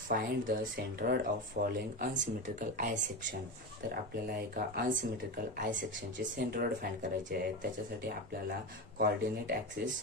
Find the centroid of following unsymmetrical I section. तर आपल्याला एका अनसिमेट्रिकल आय सेक्शनचे सेंट्रॉइड फाइंड करायचे आहे. त्याच्यासाठी आपल्याला कोऑर्डिनेट ॲक्सिस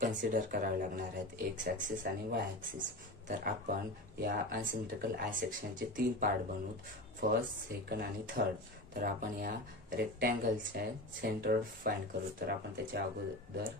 कन्सिडर करावे लागणार आहेत, एक्स ॲक्सिस आणि वाय ॲक्सिस. तर आपण या अनसिमेट्रिकल आय सेक्शनचे 3 पार्ट बनवू, फर्स्ट, सेकंड आणि थर्ड. तर आपण या रेक्टँगलचे सेंट्रॉइड फाइंड करू. तर आपण त्याच्या अगोदर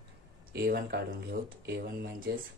A1 काढून घेऊ. A1 म्हणजेच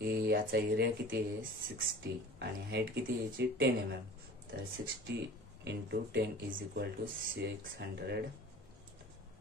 याचा एरिया किती आहे 60 आणि हाईट किती आहे याची 10 mm. तर 60 × 10 = 600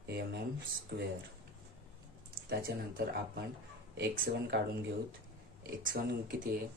mm². त्याच्यानंतर आपण x1 काढून घेऊ. x1 किती आहे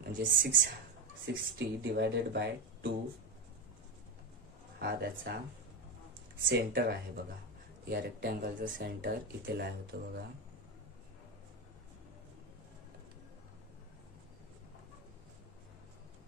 म्हणजे 60 / 2 हा त्याचा सेंटर आहे. बघा या रेक्टँगलचं सेंटर इथे लाय होतं बघा.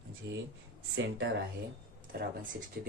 म्हणजे सेंटर आहे. तर आपण 60 /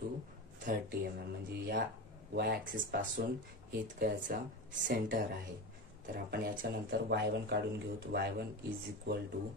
2 30 mm म्हणजे या y ॲक्सिस पासून हे इतकं याचा सेंटर आहे. तर आपण याच्यानंतर y1 काढून घेऊ. y1 =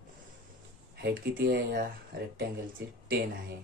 हाईट किती आहे या रेक्टँगलची 10 आहे.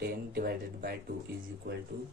10 / 2 =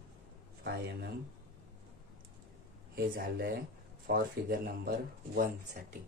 5 mm. हे झालंय फॉर फिगर नंबर 1 साठी.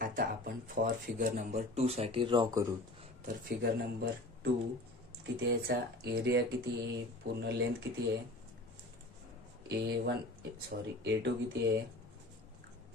आता आपण फॉर फिगर नंबर 2 साठी ड्रॉ करू. तर फिगर नंबर 2 किती आहे, याचा एरिया किती आहे, पूर्ण लेंथ किती आहे, A2 किती आहे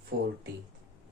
40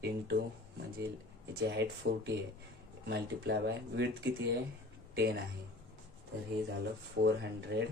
इंटू म्हणजे याची हाईट 40 आहे मल्टिप्लाय बाय विड्थ किती आहे 10 आहे. तर हे झालं 400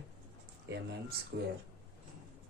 mm².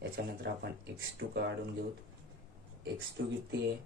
याच्यानंतर आपण x2 काढून घेऊ. x2 किती आहे,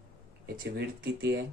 याची विड्थ किती आहे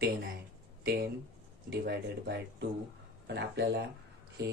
10 आहे. 10 / 2 पण आपल्याला हे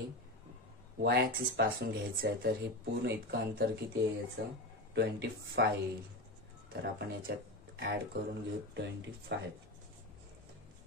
y ॲक्सिस पासून घ्यायचं आहे. तर हे पूर्ण इतकं अंतर किती आहे याचं 25. तर आपण याच्यात ऍड करून घेऊ 25.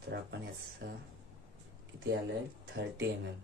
तर आपण याचं किती आलंय 30 mm.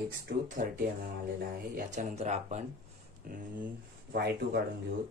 x2 30 mm आलेला आहे. याच्यानंतर आपण y2 काढून घेऊ.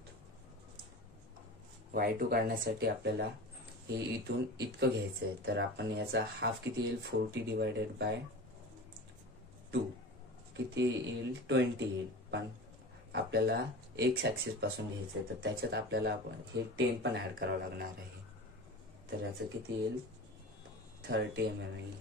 y2 काढण्यासाठी आपल्याला हे इथून इतकं घ्यायचं आहे. तर आपण याचा हाफ किती येईल 40 / 2 किती येईल 20 येईल. पण आपल्याला एक्स ॲक्सिस पासून घ्यायचं आहे. तर त्याच्यात आपल्याला आपण हे 10 पण ऍड करावं लागणार आहे. तर याचं किती येईल 30 mm येईल.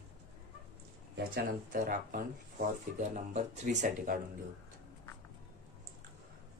याच्यानंतर आपण फॉर फिगर नंबर 3 साठी काढून घेऊ.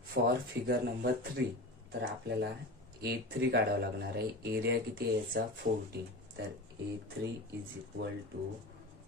फॉर फिगर नंबर 3 तर आपल्याला A3 काढावं लागणार आहे. एरिया किती आहे याचा 40. तर A3 =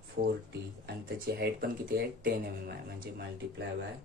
40 आणि त्याची हाईट पण किती आहे 10 mm आहे. म्हणजे मल्टिप्लाय बाय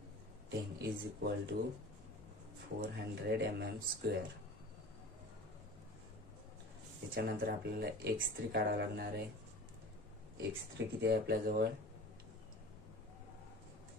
10 = 400 mm². याच्यानंतर आपल्याला x3 काढावं लागणार आहे. x3 किती आहे आपल्याजवळ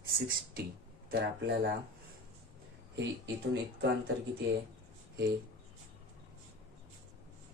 60. तर आपल्याला हे इथून इतकं अंतर किती आहे हे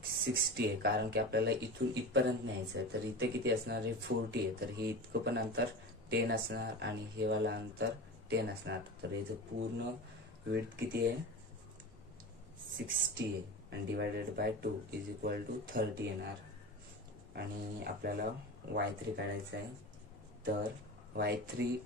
60 आहे. कारण की आपल्याला इथून इथपर्यंत न्यायचं आहे. तर इथे किती असणार आहे 40 आहे. तर हे इतकं पण अंतर 10 असणार आणि हे वाला अंतर 10 असणार. तर याचं पूर्ण विड्थ किती आहे 60 आहे आणि डिवायडेड बाय 2 = 30 येणार. आणि आपल्याला y3 काढायचं आहे. तर y3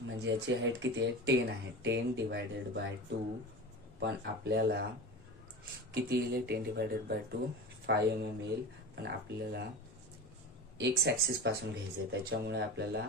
म्हणजे याची हाईट किती आहे 10 आहे. 10 / 2 पण आपल्याला किती येईल 10 / 2 5 mm येईल. पण आपल्याला एक्स ॲक्सिस पासून घ्यायचं आहे. त्याच्यामुळे आपल्याला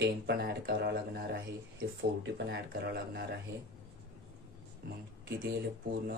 10 पण ऍड करावं लागणार आहे. हे 40 पण ऍड करावं लागणार आहे. मग किती येईल पूर्ण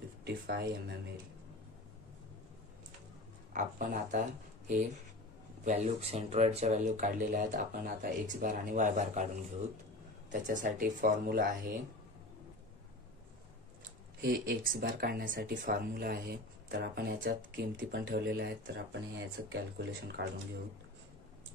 55 mm येईल. आपण आता हे व्हॅल्यू सेंट्रॉइडच्या व्हॅल्यू काढलेल्या आहेत. आपण आता x बार आणि y बार काढून घेऊ. त्याच्यासाठी फॉर्म्युला आहे. हे x बार काढण्यासाठी फॉर्म्युला आहे. तर आपण याच्यात किमती पण ठेवलेल्या आहेत. तर आपण याचं कॅल्क्युलेशन काढून घेऊ.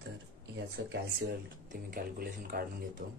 तर याचं कॅल्सीवरती मी कॅल्क्युलेशन काढून घेतो.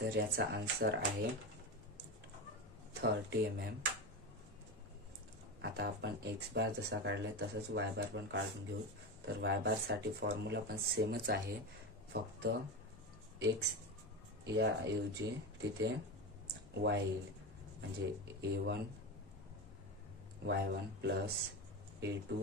तर याचा आन्सर आहे 30 mm. आता आपण एक्स बार जसा काढलाय तसंच वाय बार पण काढून घेऊ. तर वाय बार साठी फॉर्म्युला पण सेमच आहे. फक्त एक्स या ऐवजी तिथे y येईल. म्हणजे A1 y1 plus a2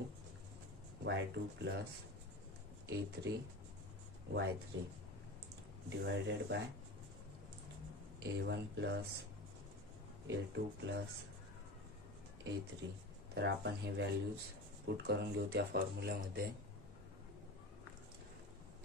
y2 plus a3 y3 divided by a1 plus a2 plus a3. तर आपण हे व्हॅल्यूज पुट करून घेऊ त्या फॉर्म्युल्यामध्ये.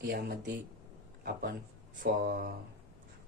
यामध्ये आपण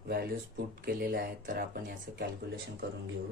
व्हॅल्यूज पुट केलेल्या आहेत, तर आपण याचं कॅल्क्युलेशन करून घेऊ.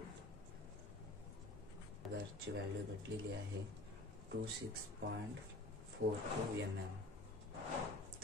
ची व्हॅल्यू भेटलेली आहे 26.42 mm.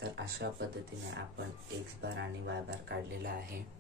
तर अशा पद्धतीने आपण x बार आणि y बार काढलेला आहे.